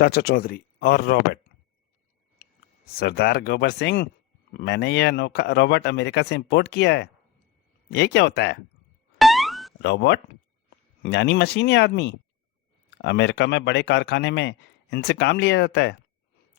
चाचा चौधरी और रॉबर्ट। सरदार गोबर सिंह, मैंने यह अनोखा रोबोट अमेरिका से इंपोर्ट किया है। ये क्या होता है? रोबोट यानी मशीन या आदमी? अमेरिका में बड़े कारखाने में इनसे काम लिया जाता है।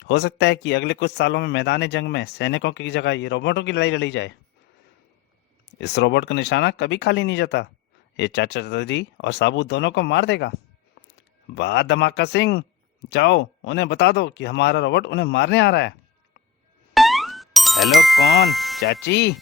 हो सकता है कि अगले कुछ सालों में मैदान जंग में सैनिकों की जगह ये रोबोटों की लड़ाई लड़ी जाए। इस रोबोट का निशाना कभी खाली नहीं जाता। ये चाचा चौधरी और साबू दोनों को मार देगा। वाह धमाका सिंह, जाओ उन्हें बता दो कि हमारा रोबोट उन्हें मारने आ रहा है। हेलो कौन? चाची?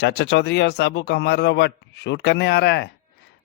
चाचा चौधरी और साबू का हमारा रोबोट शूट करने आ रहा है।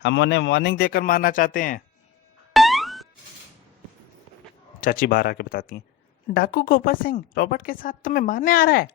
हम उन्हें वार्निंग देकर मारना चाहते हैं। चाची बाहर आके बताती हैं, डाकू गोबर सिंह रोबोट के साथ तुम्हें मारने आ रहा है।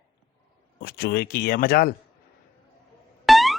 उस चूहे की यह मजाल।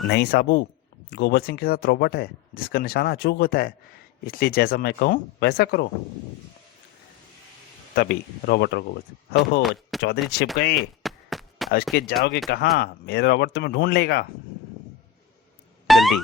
नहीं साबू, गोबर सिंह के साथ रोबोट है जिसका निशाना अचूक होता है, इसलिए जैसा मैं कहूँ वैसा करो। तभी रोबोट और गोबर सिंह, हो चौधरी छिप गए। अब इसके जाओगे कहाँ? मेरा रोबोट तुम्हें ढूंढ लेगा। जल्दी।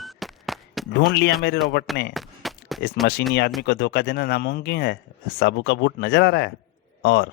ढूंढ लिया मेरे रोबोट ने। इस मशीनी आदमी को धोखा देना नामुमकिन है। साबू का बूट नजर आ रहा है। और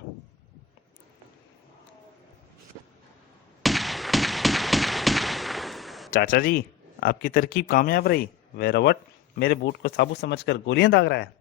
चाचा जी, आपकी तरकीब कामयाब रही। वह रोबोट मेरे बूट को साबू समझकर गोलियां दाग रहा है।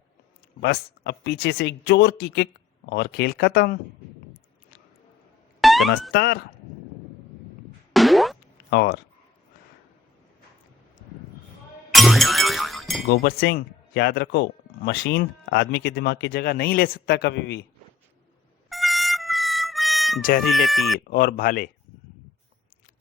बस अब पीछे से एक जोर की किक और खेल खत्म। कनस्तर। और गोबर सिंह, याद रखो, मशीन आदमी के दिमाग की जगह नहीं ले सकता कभी भी। जहरीले तीर और भाले।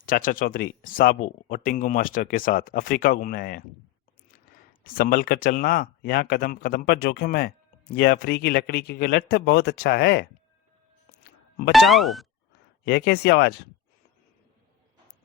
चाचा चौधरी, साबू और टिंगू मास्टर के साथ अफ्रीका घूमने आए हैं। संभल कर चलना, यहाँ कदम कदम पर जोखिम है। यह अफ्रीकी लकड़ी की गिलट बहुत अच्छा है। बचाओ! यह कैसी आवाज?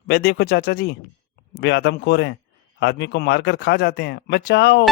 वे देखो चाचा जी, वे आदमखोर हैं। आदमी को मारकर खा जाते हैं। बचाओ!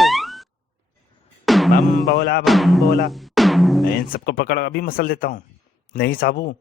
बम बोला, बम बोला। मैं इन सबको पकड़ अभी मसल देता हूँ। नहीं साबू,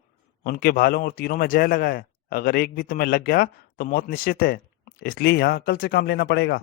उनके भालों और तीरों में जय लगा है। अगर एक भी तुम्हें लग गया तो मौत निश्चित है। इसलिए यहाँ अकल से काम लेना पड़ेगा।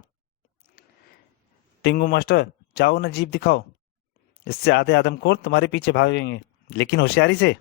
टिंगू मास्टर, जाओ ना जीप दिखाओ। इससे आधे आदमखोर तुम्हारे पीछे भागेंगे, लेकिन होशियारी से।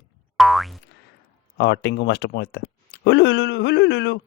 और टिंगू मास्टर पहुंचता है। Hulu Hulu Hulu Hulu.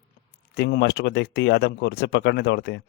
Tingu master को देखते ही आदमखोर उसे पकड़ने दौड़ते हैं।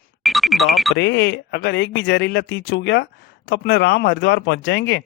बाप रे, अगर एक भी जहरीला तीर छू गया तो अपने राम हरिद्वार पहुंच जाएंगे।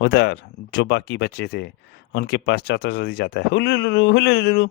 उधर जो बाकी बच्चे थे उनके पास चाचा चौधरी जाता है। हुलुलुलु हुलुलुलु।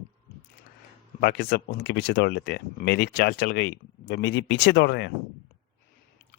बाकी सब उनके पीछे दौड़ लेते हैं। मेरी चाल चल गई, वे मेरी पीछे दौड़ रहे हैं।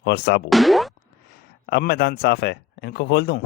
और साबू, अब मैदान साफ है, इनको खोल दूं।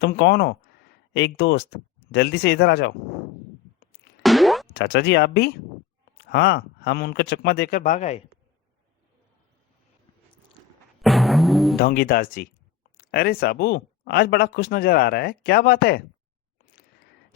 तुम कौन हो? एक दोस्त। जल्दी से इधर आ जाओ। चाचा जी आप भी? हाँ, हम उनका चकमा देकर भाग आए। ढोंगी दास जी, अरे साबू, आज बड़ा खुश नजर आ रहा है, क्या बात है?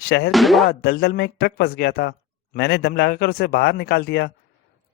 शहर के बाहर दलदल में एक ट्रक फंस गया था। मैंने दम लगाकर उसे बाहर निकाल दिया।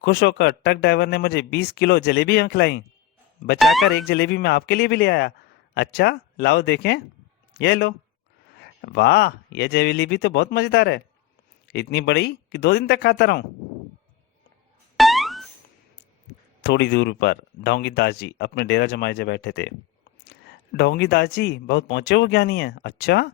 खुश होकर ट्रक ड्राइवर ने मुझे 20 किलो जलेबियां खिलाई। बचाकर एक जलेबी मैं आपके लिए भी ले आया। अच्छा, लाओ देखें। ये लो। वाह, यह जलेबी तो बहुत मजेदार है। इतनी बड़ी कि 2 दिन तक खाता रहूं। थोड़ी दूर पर ढोंगी दास जी अपने डेरा जमाए जे बैठे थे। ढोंगी दास जी बहुत पहुंचे हुए ज्ञानी हैं। अच्छा,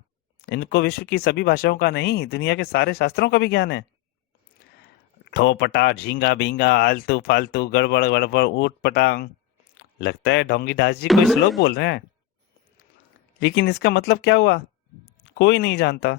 इनको विश्व की सभी भाषाओं का नहीं, दुनिया के सारे शास्त्रों का भी ज्ञान है। ठोपटा झींगा बींगा आलतू फालतू गड़बड़ गड़बड़ ऊट पटांग। लगता है ढोंगी दास जी कोई श्लोक बोल रहे हैं, लेकिन इसका मतलब क्या हुआ कोई नहीं जानता।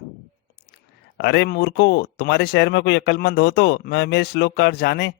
अरे मूर्खो, तुम्हारे शहर में कोई अक्लमंद हो तो मैं मेरे श्लोक का अर्थ जाने।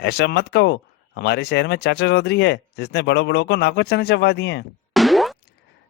ऐसा मत कहो, हमारे शहर में चाचा चौधरी है जिसने बड़ों बड़ों को नाको चने चबा दिए हैं।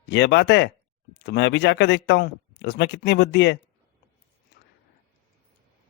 यह बात है, तो मैं अभी जाकर देखता हूँ उसमें कितनी बुद्धि है।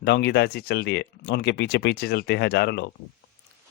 डोंगी दास जी चल दिए। उनके पीछे पीछे चलते हैं हजारों लोग।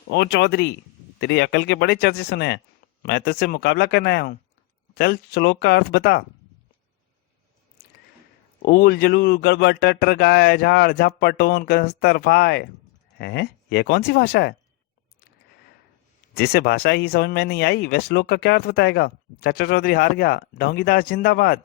ओ चौधरी, तेरी अकल के बड़े चर्चे सुने हैं। मैं तुझसे मुकाबला करने आया हूँ। चल श्लोक का अर्थ बता। ऊल जलूल गड़बड़ टटर गाय झाड़ झप्पा टोन कसतर फाय। हैं, यह कौन सी भाषा है? जिसे भाषा ही समझ में नहीं आई वह श्लोक का क्या अर्थ बताएगा? चाचा चौधरी हार गया। ढोंगी दास जिंदाबाद।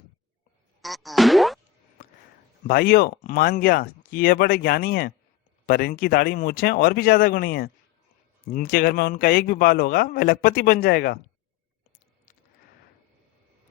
भाइयों, मान गया कि ये बड़े ज्ञानी हैं, पर इनकी दाढ़ी मूछें और भी ज्यादा गुणी हैं। जिनके घर में उनका एक भी बाल होगा वह लखपति बन जाएगा।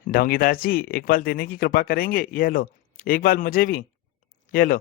ढोंगी दास जी, एक बाल देने की कृपा करेंगे? ये लो। एक बाल मुझे भी। ये लो।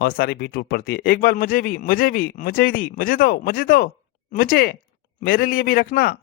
और सारी भीड़ टूट पड़ती है। एक बाल मुझे भी, मुझे भी, मुझे दी, मुझे दो, मुझे दो, मुझे, मेरे लिए भी रखना।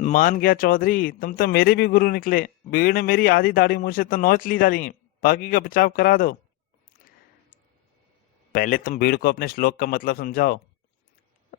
मान गया चौधरी, तुम तो मेरे भी गुरु निकले। भीड़ ने मेरी आधी दाढ़ी मुंह से तो नोच ली डाली, बाकी का बचाव करा दो। पहले तुम भीड़ को अपने श्लोक का मतलब समझाओ।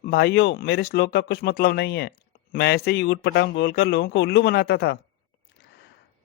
भाइयों, मेरे श्लोक का कुछ मतलब नहीं है। मैं ऐसे ही ऊट पटांग बोलकर लोगों को उल्लू बनाता था।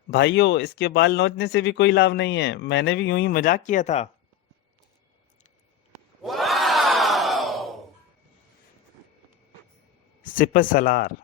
भाइयों, इसके बाल नोचने से भी कोई लाभ नहीं है। मैंने भी यूं ही मजाक किया था। सिपह सलार।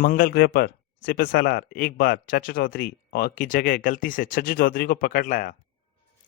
मंगल ग्रह पर सिपह सलार एक बार चाचा चौधरी और की जगह गलती से छज्जू चौधरी को पकड़ लाया।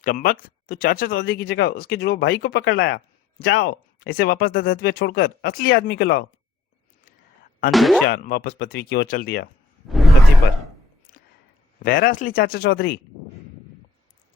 कमबख्त, तू चाचा चौधरी की जगह उसके जुड़ो भाई को पकड़ लाया। जाओ, इसे वापस धरती पे छोड़कर असली आदमी को लाओ। अंतरिक्षयान वापस पृथ्वी की ओर चल दिया। पृथ्वी पर वह असली चाचा चौधरी।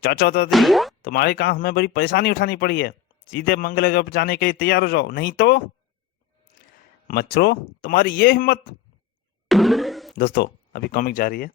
चाचा चौधरी, तुम्हारे काम हमें बड़ी परेशानी उठानी पड़ी है। सीधे मंगल ग्रह पर जाने के लिए तैयार हो जाओ, नहीं तो मच्छरों, तुम्हारी ये हिम्मत। दोस्तों, अभी कॉमिक जारी है,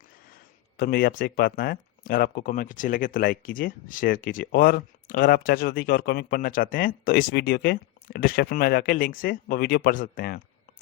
पर मेरी आपसे एक प्रार्थना है। अगर आपको कॉमिक अच्छी लगे तो लाइक कीजिए, शेयर कीजिए, और अगर आप चाचा चौधरी की और कॉमिक पढ़ना चाहते हैं तो इस वीडियो के डिस्क्रिप्शन में जाके लिंक से वो वीडियो पढ़ सकते हैं।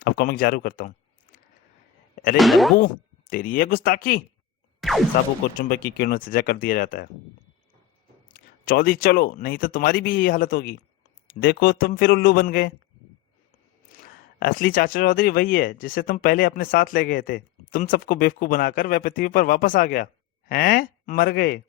अब कॉमिक जारी करता हूँ। अरे लंबू, तेरी ये गुस्ताखी। साबू को चुंबक की किरणों से जकड़ दिया जाता है। चौधरी चलो, नहीं तो तुम्हारी भी यही हालत होगी। देखो, तुम फिर उल्लू बन गए। असली चाचा चौधरी वही है जिसे तुम पहले अपने साथ ले गए थे। तुम सबको बेवकूफ बनाकर वह पृथ्वी पर वापस आ गया। हैं? मर गए।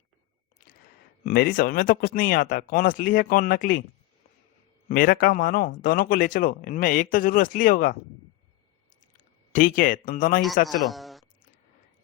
मेरी समझ में तो कुछ नहीं आता, कौन असली है कौन नकली। मेरा काम मानो, दोनों को ले चलो, इनमें एक तो जरूर असली होगा। ठीक है, तुम दोनों ही साथ चलो।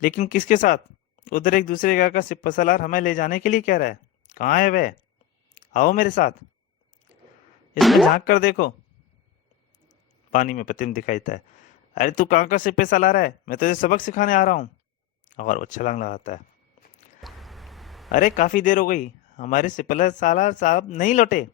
लेकिन किसके साथ? उधर एक दूसरे जगह का सिपह सलार हमें ले जाने के लिए कह रहा है। कहाँ है वह? आओ मेरे साथ। इसमें झांक कर देखो। पानी में प्रतिबिंब दिखाई देता है। अरे तू कहाँ का सिपह सलार है? मैं तुझे सबक सिखाने आ रहा हूँ। और वो छलांग लगाता है। अरे काफी देर हो गई, हमारे सिपह सलार साहब नहीं लौटे।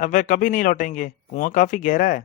अब वे कभी नहीं लौटेंगे, कुआं काफी गहरा है।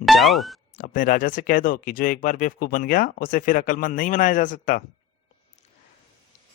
जाओ, अपने राजा से कह दो कि जो एक बार बेवकूफ बन गया उसे फिर अक्लमंद नहीं बनाया जा सकता।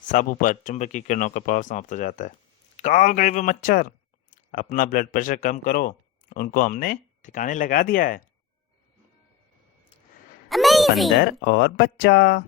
साबू पर चुंबकीय किरणों का प्रभाव समाप्त हो जाता है। कहाँ गए वे मच्छर? अपना ब्लड प्रेशर कम करो, उनको हमने ठिकाने लगा दिया है। बंदर और बच्चा।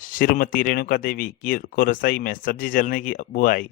श्रीमती रेणुका देवी की को रसोई में सब्जी जलने की बू आई।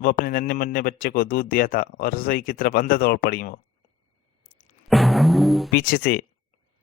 वो अपने नन्हे मुन्ने बच्चे को दूध दिया था और रसोई की तरफ अंदर दौड़ पड़ी। वो पीछे से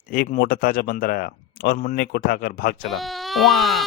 एक मोटा ताजा बंदर आया और मुन्ने को उठाकर भाग चला। वाह!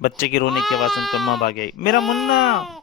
बच्चे की रोने की आवाज सुनकर मां भाग आई। मेरा मुन्ना,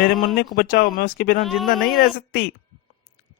मेरे मुन्ने को बचाओ, मैं उसके बिना जिंदा नहीं रह सकती।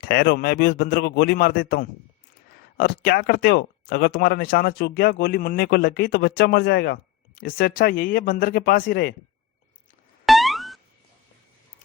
ठहरो, मैं भी उस बंदर को गोली मार देता हूँ। और क्या करते हो? अगर तुम्हारा निशाना चूक गया, गोली मुन्ने को लग गई तो बच्चा मर जाएगा। इससे अच्छा यही है बंदर के पास ही रहे।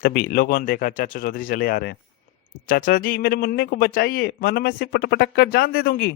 तभी लोगों ने देखा चाचा चौधरी चले आ रहे हैं। चाचा जी, मेरे मुन्ने को बचाइए, वरना मैं सिर पटक पटक कर जान दे दूंगी।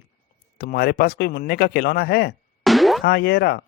तुम्हारे पास कोई मुन्ने का खिलौना है? हाँ, ये रहा,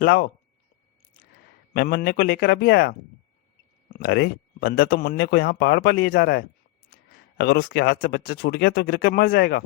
लाओ। मैं मुन्ने को लेकर अभी आया। अरे, बंदर तो मुन्ने को यहाँ पहाड़ पर लिए जा रहा है। अगर उसके हाथ से बच्चा छूट गया तो गिरकर मर जाएगा।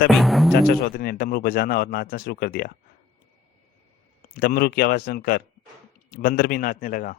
तभी चाचा चौधरी ने डमरू बजाना और नाचना शुरू कर दिया। डमरू की आवाज सुनकर बंदर भी नाचने लगा।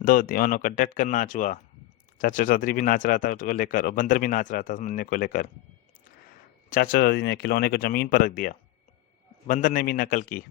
दो दीवानों का डट कर नाच हुआ। चाचा चौधरी भी नाच रहा था उसको लेकर और बंदर भी नाच रहा था मुन्ने को लेकर। चाचा चौधरी ने खिलौने को जमीन पर रख दिया। बंदर ने भी नकल की,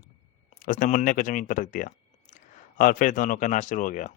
उसने मुन्ने को जमीन पर रख दिया और फिर दोनों का नाच शुरू हो गया।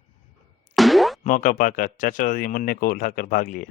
मौका पाकर चाचा चौधरी मुन्ने को उठाकर भाग लिए।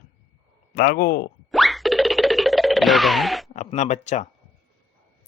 भागो, ले बहन अपना बच्चा।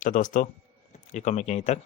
तो दोस्तों, ये कॉमिक यहीं तक।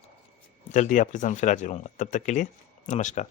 जल्दी आपके सामने फिर हाजिर होऊंगा, तब तक के लिए नमस्कार।